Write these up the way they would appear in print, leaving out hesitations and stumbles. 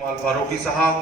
फारूकी साहब,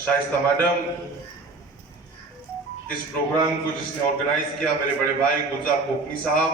शाइस्ता मैडम, इस प्रोग्राम को जिसने ऑर्गेनाइज किया मेरे बड़े भाई गुलजार कोकनी साहब,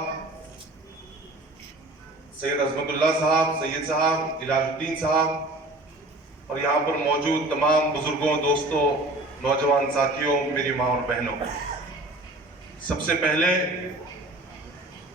सैयद अजमतुल्लाह साहब, सैयद साहब, इलाजुद्दीन साहब और यहाँ पर मौजूद तमाम बुजुर्गों, दोस्तों, नौजवान साथियों, मेरी माँ और बहनों, सबसे पहले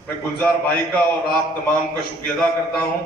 मैं गुलजार भाई का और आप तमाम का शुक्रिया अदा करता हूँ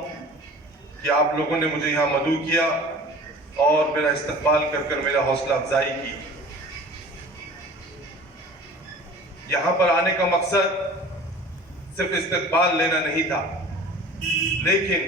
कि आप लोगों ने मुझे यहाँ मदऊ किया और मेरा इस्तकबाल कर मेरा हौसला अफजाई की। यहाँ पर आने का मकसद सिर्फ इस्तकबाल लेना नहीं था, लेकिन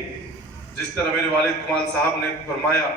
जिस तरह मेरे वालिद कमाल साहब ने फरमाया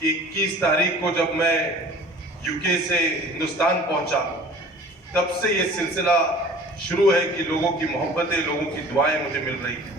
कि 21 तारीख को जब मैं यूके से हिंदुस्तान पहुंचा, तब से ये सिलसिला शुरू है कि लोगों की मोहब्बतें, लोगों की दुआएं मुझे मिल रही हैं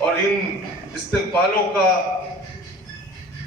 और इन इस्तकबालों का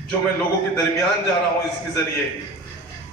जो मैं लोगों के दरमियान जा रहा हूँ, इसके जरिए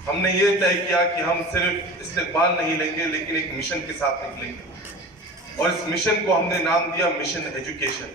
हमने ये तय किया कि हम सिर्फ इस्तकबाल नहीं लेंगे लेकिन एक मिशन के साथ निकलेंगे और इस मिशन को हमने नाम दिया मिशन एजुकेशन।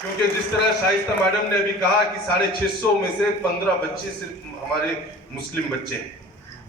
क्योंकि जिस तरह शाइस्ता मैडम ने अभी कहा कि 650 में से 15 बच्चे सिर्फ हमारे मुस्लिम बच्चे हैं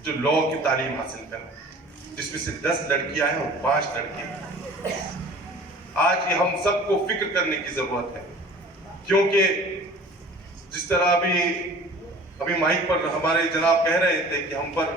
जो लॉ की तालीम हासिल कर रहे हैं, जिसमें से 10 लड़कियां हैं और 5 लड़के हैं। आज ये हम सबको फिक्र करने की जरूरत है, क्योंकि जिस तरह अभी माइक पर हमारे जनाब कह रहे थे कि हम पर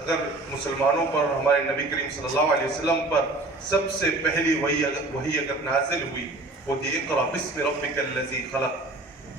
अगर मुसलमानों पर हमारे नबी करीम सल्लल्लाहु अलैहि वसल्लम पर सबसे पहली वही अगर नाजिल हुई वो थी इक़रा बिस्मि रब्बिकल लज़ी खलक़,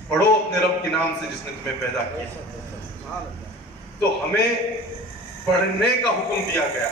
पढ़ो अपने रब के नाम से जिसने तुम्हें पैदा किया। तो हमें पढ़ने का हुक्म दिया गया।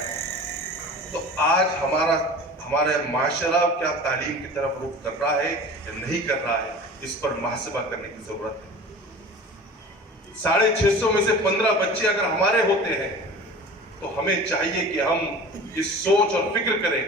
तो आज हमारा माशरा क्या तालीम की तरफ रुख कर रहा है या नहीं कर रहा है, इस पर मुहासबा करने की जरूरत है। 650 में से 15 बच्चे अगर हमारे होते हैं तो हमें चाहिए कि हम ये सोच और फिक्र करें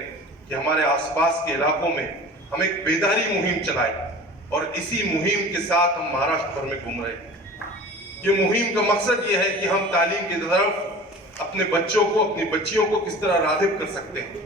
कि हमारे आसपास के इलाकों में हम एक बेदारी मुहिम चलाएं और इसी मुहिम के साथ हम महाराष्ट्र भर में घूम रहे हैं। ये मुहिम का मकसद ये है कि हम तालीम की तरफ अपने बच्चों को, अपनी बच्चियों को किस तरह राग़िब कर सकते हैं,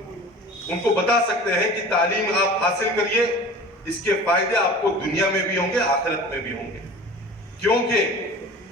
उनको बता सकते हैं कि तालीम आप हासिल करिए, इसके फायदे आपको दुनिया में भी होंगे, आखिरत में भी होंगे। क्योंकि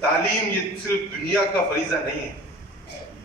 तालीम ये सिर्फ दुनिया का फरीजा नहीं है,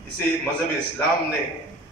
इसे मजहब इस्लाम ने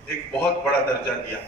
एक बहुत बड़ा दर्जा दिया।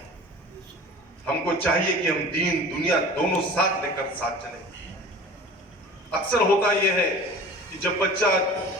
हमको चाहिए कि हम दीन दुनिया दोनों साथ लेकर साथ चलें। अक्सर होता यह है कि जब बच्चा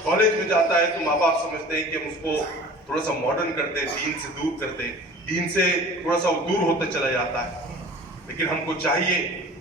कॉलेज में जाता है तो माँ बाप समझते हैं कि हम उसको थोड़ा सा मॉडर्न कर दें, दीन से दूर कर दें, दीन से थोड़ा सा दूर होता चला जाता है। लेकिन हमको चाहिए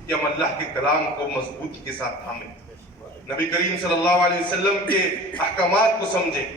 कि हम अल्लाह के कलाम को मजबूती के साथ थामें, नबी करीम सल्लल्लाहु अलैहि वसल्लम के अहकामात को समझें,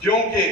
क्योंकि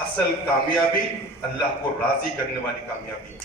असल कामयाबी अल्लाह को राजी करने वाली कामयाबी है।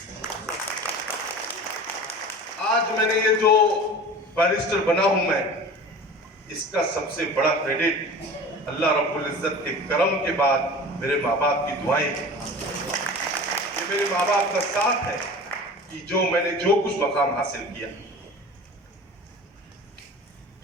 आज मैंने ये जो बैरिस्टर बना हूं मैं, इसका सबसे बड़ा क्रेडिट अल्लाह रब्बुल इज्जत के करम के बाद मेरे माँ बाप की दुआएं हैं। ये मेरे माँ बाप का साथ है कि मैंने जो कुछ मकाम हासिल किया,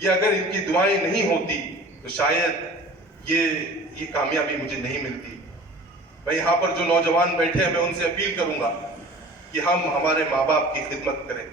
ये अगर इनकी दुआएं नहीं होती तो शायद ये कामयाबी मुझे नहीं मिलती। मैं यहाँ पर जो नौजवान बैठे हैं मैं उनसे अपील करूंगा कि हम हमारे माँ बाप की खिदमत करें,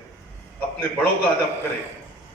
अपने बड़ों का अदब करें,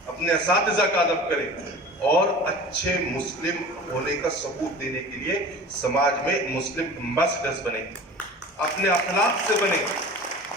अपने असातिज़ा का अदब करें और अच्छे मुस्लिम होने का सबूत देने के लिए समाज में मुस्लिम एम्बेसडर्स बने, अपने अखलाक से बने।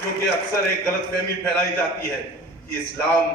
क्योंकि अक्सर एक गलतफहमी फैलाई जाती है कि इस्लाम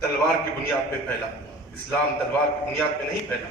तलवार की बुनियाद पे फैला। इस्लाम तलवार की बुनियाद पे नहीं फैला।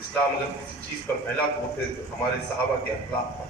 इस्लाम अगर किसी चीज पर फैला तो वो थे हमारे सहाबा के अखलाक पर।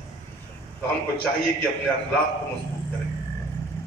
तो हमको चाहिए कि अपने अखलाक को मजबूत करें,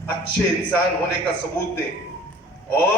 अच्छे इंसान होने का सबूत दें और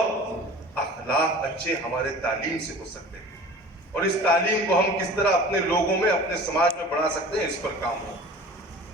अखलाक अच्छे हमारे तालीम से हो सकते हैं और इस तालीम को हम किस तरह अपने लोगों में, अपने समाज में बढ़ा सकते हैं, इस पर काम हो।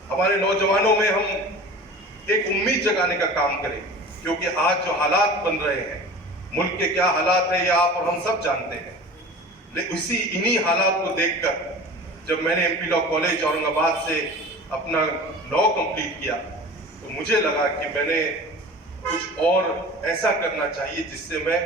हमारे नौजवानों में हम एक उम्मीद जगाने का काम करें, क्योंकि आज जो हालात बन रहे हैं, मुल्क के क्या हालात है ये आप और हम सब जानते हैं। लेकिन इन्हीं हालात को देखकर जब मैंने एमपी लॉ कॉलेज औरंगाबाद से अपना लॉ कंप्लीट किया तो मुझे लगा कि मैंने कुछ और ऐसा करना चाहिए जिससे मैं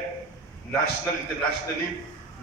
नेशनल इंटरनेशनली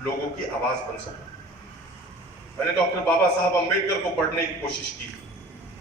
लोगों की आवाज बन सकूं। मैंने डॉक्टर बाबा साहब अम्बेडकर को पढ़ने की कोशिश की,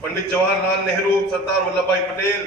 पंडित जवाहरलाल नेहरू, सरदार वल्लभ भाई पटेल,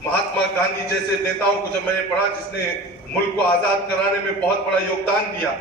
महात्मा गांधी जैसे नेताओं को जब मैंने पढ़ा, जिसने मुल्क को आजाद कराने में बहुत बड़ा योगदान दिया,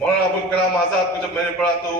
मौलाना अबुल कलाम आजाद को जब मैंने पढ़ा तो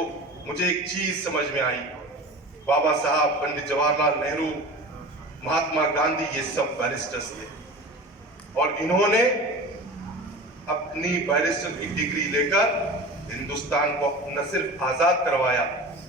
मुझे एक चीज समझ में आई। बाबा साहब, पंडित जवाहरलाल नेहरू, महात्मा गांधी, ये सब बैरिस्टर्स थे और इन्होंने अपनी बैरिस्टर की डिग्री लेकर हिंदुस्तान को न सिर्फ आजाद करवाया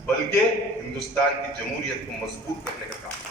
बल्कि हिंदुस्तान की जमहूरियत को मजबूत करने का काम किया।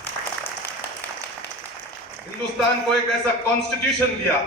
हिंदुस्तान को एक ऐसा कॉन्स्टिट्यूशन दिया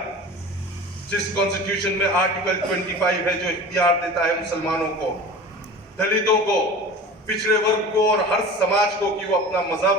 जिस कॉन्स्टिट्यूशन में आर्टिकल 25 है, जो इख्तियार देता है मुसलमानों को, दलितों को, पिछड़े वर्ग को और हर समाज को कि वो अपना मजहब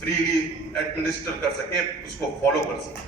फ्रीली एडमिनिस्टर कर सके, उसको फॉलो कर सके।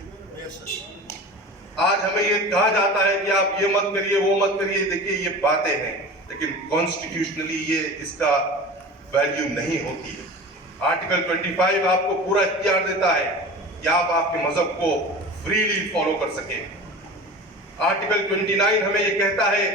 आज हमें ये कहा जाता है कि आप ये मत करिए, वो मत करिए। देखिए, ये बातें हैं, लेकिन कॉन्स्टिट्यूशनली ये इसका वैल्यू नहीं होती है। आर्टिकल 25 आपको पूरा इख्तियार देता है कि आप आपके मजहब को फ्रीली फॉलो कर सके। आर्टिकल 29 हमें ये कहता है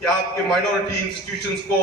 कि आपके माइनॉरिटी इंस्टीट्यूशंस को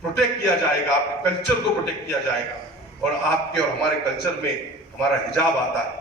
प्रोटेक्ट किया जाएगा, आपके कल्चर को प्रोटेक्ट किया जाएगा। और आपके और हमारे कल्चर में हमारा हिजाब आता है,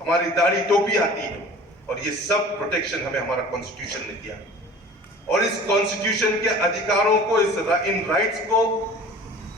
हमारी दाढ़ी टोपी आती है, और ये सब प्रोटेक्शन हमें हमारा कॉन्स्टिट्यूशन ने दिया। और इस कॉन्स्टिट्यूशन के अधिकारों को, इन राइट्स को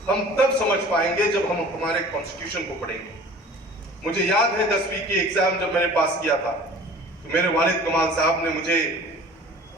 हम तब समझ पाएंगे जब हम हमारे कॉन्स्टिट्यूशन को पढ़ेंगे। मुझे याद है 10वीं की एग्जाम जब मैंने पास किया था तो मेरे वालिद कमाल साहब ने मुझे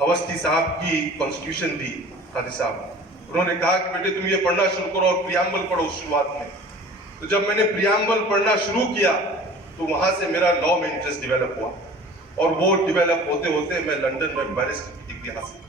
अवस्थी साहब की कॉन्स्टिट्यूशन दी, कादी साहब। उन्होंने कहा कि बेटे तुम ये पढ़ना शुरू करो और प्रियम्बल पढ़ो शुरुआत में। तो जब मैंने प्रियम्बल पढ़ना शुरू किया तो वहां से मेरा लॉ में इंटरेस्ट डेवलप हुआ, और वो डेवलप होते होते मैं लंदन में बैरिस्टर की डिग्री हासिल की।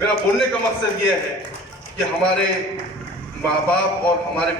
मेरा बोलने का मकसद ये है कि हमारे माँ बाप और हमारे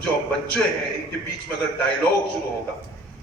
जो बच्चे हैं, इनके बीच में अगर डायलॉग शुरू होगा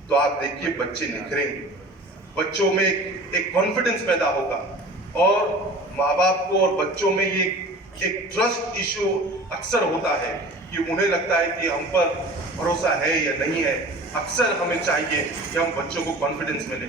तो आप देखिए बच्चे निखरेंगे, बच्चों में एक कॉन्फिडेंस पैदा होगा, और माँ बाप को और बच्चों में ये एक ट्रस्ट इशू अक्सर होता है कि उन्हें लगता है कि हम पर भरोसा है या नहीं है। अक्सर हमें चाहिए कि हम बच्चों को कॉन्फिडेंस मिले।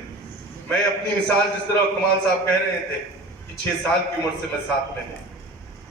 मैं अपनी मिसाल, जिस तरह कमाल साहब कह रहे थे कि 6 साल की उम्र से मैं साथ में हूँ,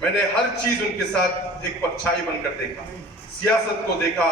मैंने हर चीज उनके साथ एक परछाई बनकर देखा। सियासत को देखा,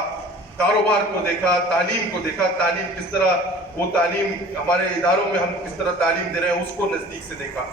कारोबार को देखा, तालीम को देखा, तालीम किस तरह, वो तालीम हमारे इदारों में हम किस तरह तालीम दे रहे हैं उसको नजदीक से देखा।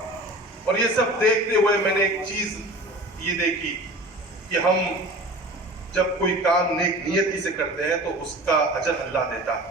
और ये सब देखते हुए मैंने एक चीज ये देखी कि हम जब कोई काम नेक नियति से करते हैं तो उसका अजर अल्लाह देता है।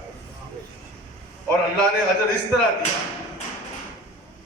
और अल्लाह ने अजर इस तरह दिया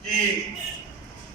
कि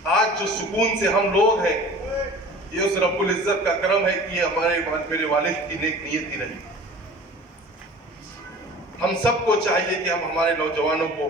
आज जो सुकून से हम लोग हैं, ये उस रब्बुल इज्जत का करम है कि मेरे वालिद की नेक नियति रही। हम सबको चाहिए कि हम हमारे नौजवानों को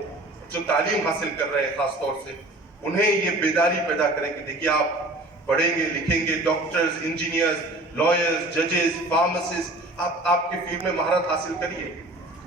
जो तालीम हासिल कर रहे हैं, खास तौर से उन्हें ये बेदारी पैदा करें कि देखिए आप पढ़ेंगे, लिखेंगे, डॉक्टर्स, इंजीनियर्स, लॉयर्स, जजेस, फार्मासिस्ट, आप आपके फील्ड में महारत हासिल करिए,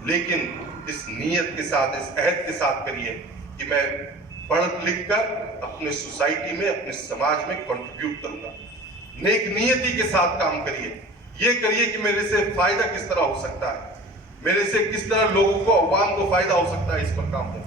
लेकिन इस नीयत के साथ, इस अहद के साथ करिए कि मैं पढ़ लिख कर अपने सोसाइटी में, अपने समाज में कंट्रीब्यूट करूंगा। नेक नियति के साथ काम करिए। ये करिए कि मेरे से फायदा किस तरह हो सकता है, मेरे से किस तरह लोगों को, अवाम को फायदा हो सकता है, इस पर काम हो।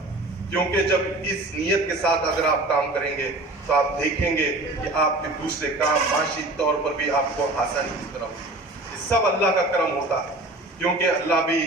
क्योंकि जब इस नीयत के साथ अगर आप काम करेंगे तो आप देखेंगे कि आपके दूसरे काम माशी तौर पर भी आपको आसानी की तरह होगी। ये सब अल्लाह का करम होता है, क्योंकि अल्लाह भी,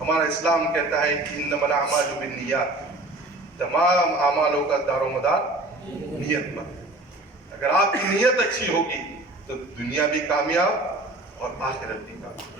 हमारा इस्लाम कहता है कि इन्नमल अमालु बिन्नियात, तमाम अमालों का दारोमदार नियत पर। अगर आपकी नियत अच्छी होगी तो दुनिया भी कामयाब और आखिरत भी कामयाब।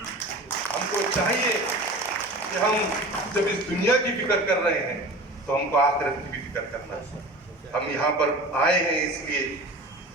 हमको चाहिए कि हम जब इस दुनिया की फिक्र कर रहे हैं तो हमको आखिरत की भी फिक्र करना है। हम यहाँ पर आए हैं इसलिए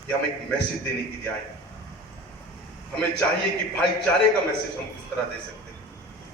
कि हम एक मैसेज देने के लिए आए हैं। हमें चाहिए कि भाईचारे का मैसेज हम किस तरह दे सकते हैं।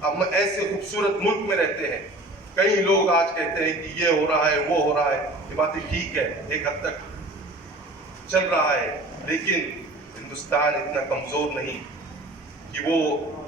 अब हम ऐसे खूबसूरत मुल्क में रहते हैं, कई लोग आज कहते हैं कि ये हो रहा है, वो हो रहा है। ये बातें ठीक है, एक हद तक चल रहा है, लेकिन हिंदुस्तान इतना कमजोर नहीं कि वो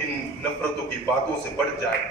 इन नफरतों की बातों से बढ़ जाए।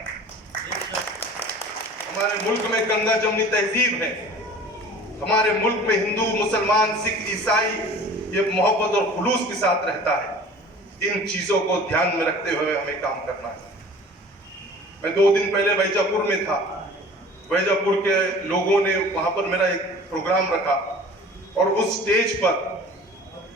हमारे मुल्क में गंगा जमनी तहजीब है, हमारे मुल्क में हिंदू, मुसलमान, सिख, ईसाई ये मोहब्बत और खुलूस के साथ रहता है। इन चीजों को ध्यान में रखते हुए हमें काम करना है। मैं 2 दिन पहले वैजापुर में था। वैजापुर के लोगों ने वहां पर मेरा एक प्रोग्राम रखा, और उस स्टेज पर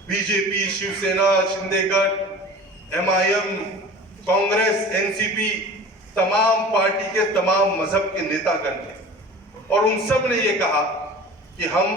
बीजेपी, शिवसेना, शिंदेगढ़, MIM, कांग्रेस, NCP तमाम पार्टी के तमाम मजहब के नेतागण थे और उन सब ने ये कहा कि हम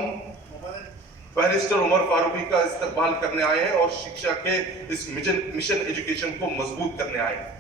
बैरिस्टर उमर फारूकी का इस्तेमाल करने आए हैं और शिक्षा के इस मिशन एजुकेशन को मजबूत करने आए हैं।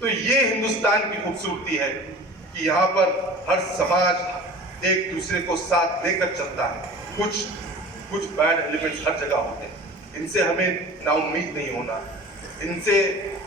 तो ये हिंदुस्तान की खूबसूरती है कि यहाँ पर हर समाज एक दूसरे को साथ लेकर चलता है। कुछ बैड एलिमेंट्स हर जगह होते हैं, इनसे हमें नाउम्मीद नहीं होना,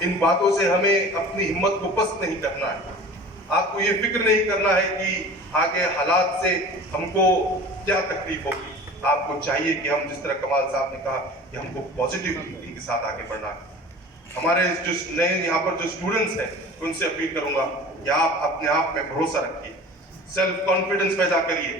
इन बातों से हमें अपनी हिम्मत को पस्त नहीं करना है। आपको ये फिक्र नहीं करना है कि आगे हालात से हमको क्या तकलीफ होगी। आपको चाहिए कि हम, जिस तरह कमाल साहब ने कहा, कि हमको पॉजिटिव थिंकिंग के साथ आगे बढ़ना है। हमारे जो नए यहाँ पर जो स्टूडेंट्स हैं, उनसे अपील करूंगा कि आप अपने आप में भरोसा रखिए, सेल्फ कॉन्फिडेंस पैदा करिए,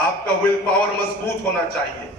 आपका विल पावर मजबूत होना चाहिए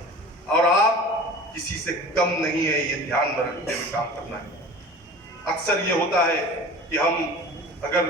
और आप किसी से कम नहीं है, ये ध्यान में रखते हुए काम करना है। अक्सर ये होता है कि हम अगर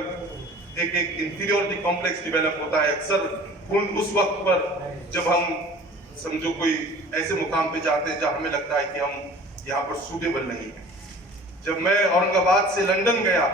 एक इंफीरियरिटी कॉम्प्लेक्स डेवलप होता है अक्सर उस वक्त पर जब हम समझो कोई ऐसे मुकाम पे जाते हैं जहां हमें लगता है कि हम यहाँ पर सूटेबल नहीं है। जब मैं औरंगाबाद से लंदन गया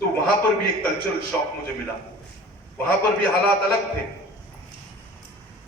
तो वहां पर भी एक कल्चरल शॉक मुझे मिला। वहां पर भी हालात अलग थे।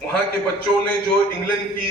वहां के बच्चों ने जो इंग्लैंड की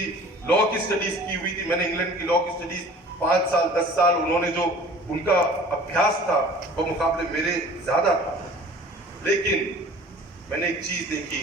लॉ की स्टडीज की हुई थी, मैंने इंग्लैंड की लॉ की स्टडीज 5 साल 10 साल उन्होंने जो उनका अभ्यास था वो मुकाबले मेरे ज्यादा था, लेकिन मैंने एक चीज देखी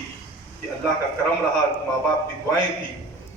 कि अल्लाह का करम रहा, माँ बाप की दुआएं थी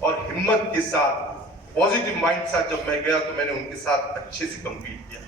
और हिम्मत के साथ, पॉजिटिव माइंड के साथ जब मैं गया तो मैंने उनके साथ अच्छे से कंपीट किया।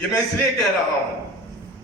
ये मैं इसलिए कह रहा हूं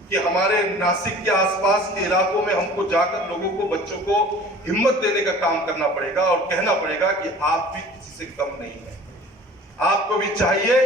कि हमारे नासिक के आसपास के इलाकों में हमको जाकर लोगों को, बच्चों को हिम्मत देने का काम करना पड़ेगा और कहना पड़ेगा कि आप भी किसी से कम नहीं है। आपको भी चाहिए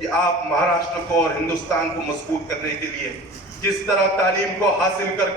कि आप महाराष्ट्र को और हिंदुस्तान को मजबूत करने के लिए किस तरह तालीम को हासिल कर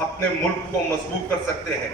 अपने मुल्क को मजबूत कर सकते हैं,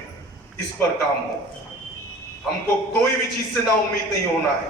इस पर काम हो। हमको कोई भी चीज से ना उम्मीद नहीं होना है।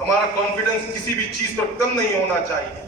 हमारा कॉन्फिडेंस किसी भी चीज पर कम नहीं होना चाहिए।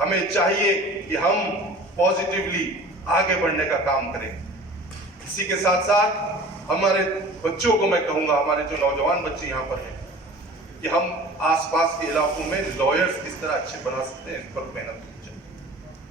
हमें चाहिए कि हम पॉजिटिवली आगे बढ़ने का काम करें। इसी के साथ साथ हमारे बच्चों को मैं कहूंगा, हमारे जो नौजवान बच्चे यहाँ पर हैं, कि हम आसपास के इलाकों में लॉयर्स किस तरह अच्छे बना सकते हैं, इस पर मेहनत करनी चाहिए।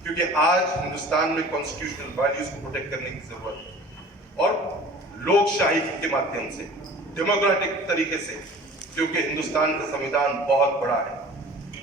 क्योंकि आज हिंदुस्तान में कॉन्स्टिट्यूशनल वैल्यूज को प्रोटेक्ट करने की जरूरत है और लोकशाही के माध्यम से, डेमोक्रेटिक तरीके से, क्योंकि हिंदुस्तान का संविधान बहुत बड़ा है।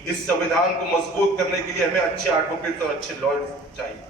इस संविधान को मजबूत करने के लिए हमें अच्छे एडवोकेट्स और अच्छे लॉयर्स चाहिए।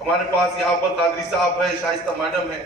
हमारे पास यहाँ पर कादरी साहब है, शाइस्ता मैडम है,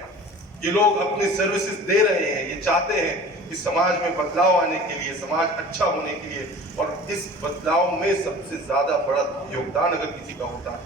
ये लोग अपनी सर्विसेज दे रहे हैं। ये चाहते हैं कि समाज में बदलाव आने के लिए, समाज अच्छा होने के लिए, और इस बदलाव में सबसे ज्यादा बड़ा योगदान अगर किसी का होता है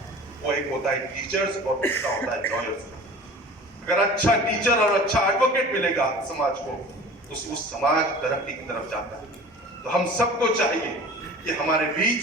वो एक होता है टीचर्स और दूसरा होता है लॉयर्स। अगर अच्छा टीचर और अच्छा एडवोकेट मिलेगा समाज को तो उस समाज तरक्की की तरफ जाता है। तो हम सबको चाहिए कि हमारे बीच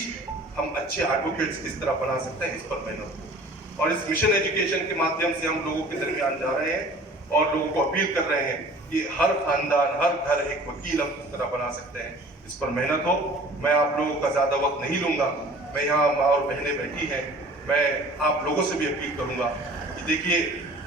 हम अच्छे एडवोकेट्स किस तरह बना सकते हैं, इस पर मेहनत। और इस मिशन एजुकेशन के माध्यम से हम लोगों के दरमियान जा रहे हैं और लोगों को अपील कर रहे हैं कि हर खानदान, हर घर एक वकील हम किस तरह बना सकते हैं, इस पर मेहनत हो। मैं आप लोगों का ज्यादा वक्त नहीं लूंगा। मैं यहाँ माँ और बहनें बैठी हैं, मैं आप लोगों से भी अपील करूंगा कि देखिए,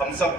हम सब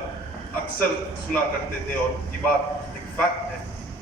अक्सर सुना करते थे और ये बात एक फैक्ट है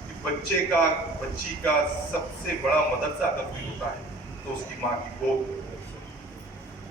कि बच्ची का सबसे बड़ा मदरसा अगर कोई होता है तो उसकी माँ की गोद।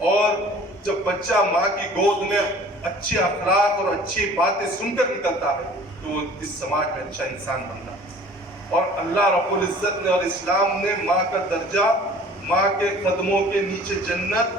और जब बच्चा माँ की गोद में अच्छे अखलाक और अच्छी बातें सुनकर निकलता है तो इस समाज में अच्छा इंसान बनता है। और अल्लाह रब्बुल इज्जत ने और इस्लाम ने माँ का दर्जा, माँ के कदमों के नीचे जन्नत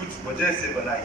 कुछ वजह से बनाई।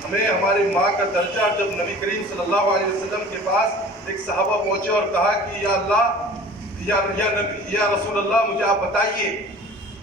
हमें हमारी माँ का दर्जा, जब नबी करीम सल्लल्लाहु अलैहि वसल्लम के पास एक सहाबा पहुंचे और कहा कि या अल्लाह, या रसूल अल्लाह, मुझे आप बताइए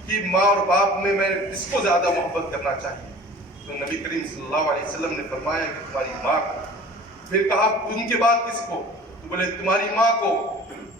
कि माँ और बाप में मैं किसको ज्यादा मोहब्बत करना चाहिए। तो नबी करीम सल्लल्लाहु अलैहि वसल्लम ने फरमाया कि तुम्हारी माँ को। फिर कहा उनके बाद किसको? तो बोले तुम्हारी माँ को।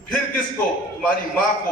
फिर किसको? तुम्हारी माँ को।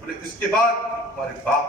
बोले इसके बाद तुम्हारे बाप।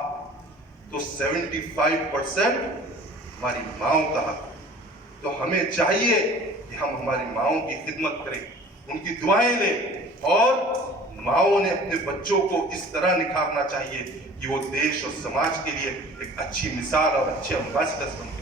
तो 75% हमारी माँओं का हक। तो हमें चाहिए कि हम हमारी माँओं की खिदमत करें, उनकी दुआएं लें, और माँओं ने अपने बच्चों को इस तरह निखारना चाहिए कि वो देश और समाज के लिए एक अच्छी मिसाल और अच्छे एम्बेसडर्स बन।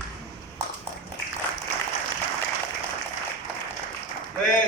मैं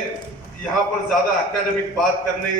यहाँ पर ज्यादा एकेडमिक बात करने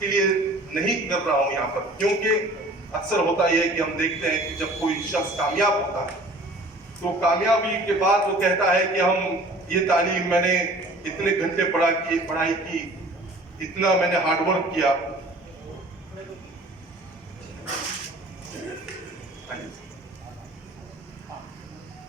के लिए नहीं कर रहा हूँ यहाँ पर, क्योंकि अक्सर होता यह है कि हम देखते हैं कि जब कोई शख्स कामयाब होता है तो कामयाबी के बाद वो कहता है कि हम ये तालीम मैंने इतने घंटे पढ़ाई की, इतना मैंने हार्डवर्क किया।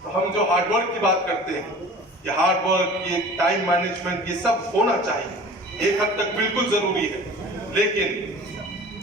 तो हम जो हार्डवर्क की बात करते हैं, ये हार्डवर्क, ये टाइम मैनेजमेंट, ये सब होना चाहिए, एक हद तक बिल्कुल जरूरी है, लेकिन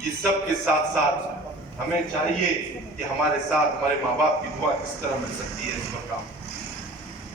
ये सब के साथ साथ हमें चाहिए कि हमारे साथ हमारे माँ बाप की दुआ किस तरह मिल सकती है इस पर काम।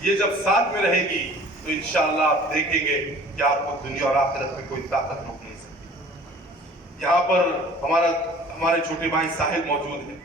ये जब साथ में रहेगी तो इंशाअल्लाह आप देखेंगे कि आपको दुनिया और आखिरत में कोई ताकत रोक नहीं सकती। यहाँ पर हमारे छोटे भाई साहिल मौजूद है।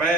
मैं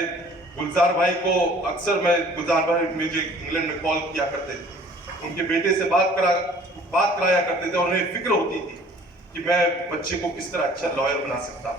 गुलजार भाई को गुलजार भाई मुझे इंग्लैंड में कॉल किया करते थे, उनके बेटे से बात कराया करते थे और उन्हें फिक्र होती थी कि मैं बच्चे को किस तरह अच्छा लॉयर बना सकता हूँ,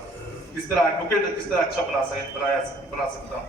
किस तरह एडवोकेट किस तरह अच्छा बना सकता हूँ।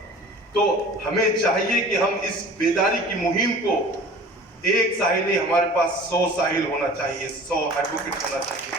तो हमें चाहिए कि हम इस बेदारी की मुहिम को, एक साहिल नहीं, हमारे पास 100 साहिल होना चाहिए, 100 एडवोकेट होना चाहिए,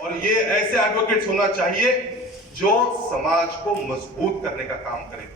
और ये ऐसे एडवोकेट्स होना चाहिए जो समाज को मजबूत करने का काम करे,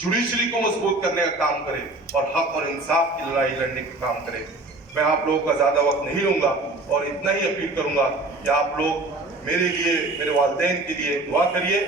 जुडिशरी को मजबूत करने का काम करे और हक और इंसाफ की लड़ाई लड़ने का काम करे। मैं आप लोगों का ज्यादा वक्त नहीं लूंगा और इतना ही अपील करूंगा कि आप लोग मेरे लिए, मेरे वालिदैन के लिए दुआ करिए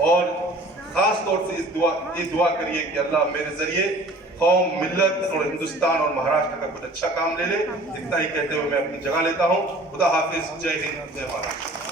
और खास तौर से ये दुआ करिए कि अल्लाह मेरे जरिए कौम, मिल्लत और हिंदुस्तान और महाराष्ट्र का कुछ अच्छा काम ले ले। इतना ही कहते हुए मैं अपनी जगह लेता हूँ। खुदा हाफिज, जय हिंद, जय महाराष्ट्र।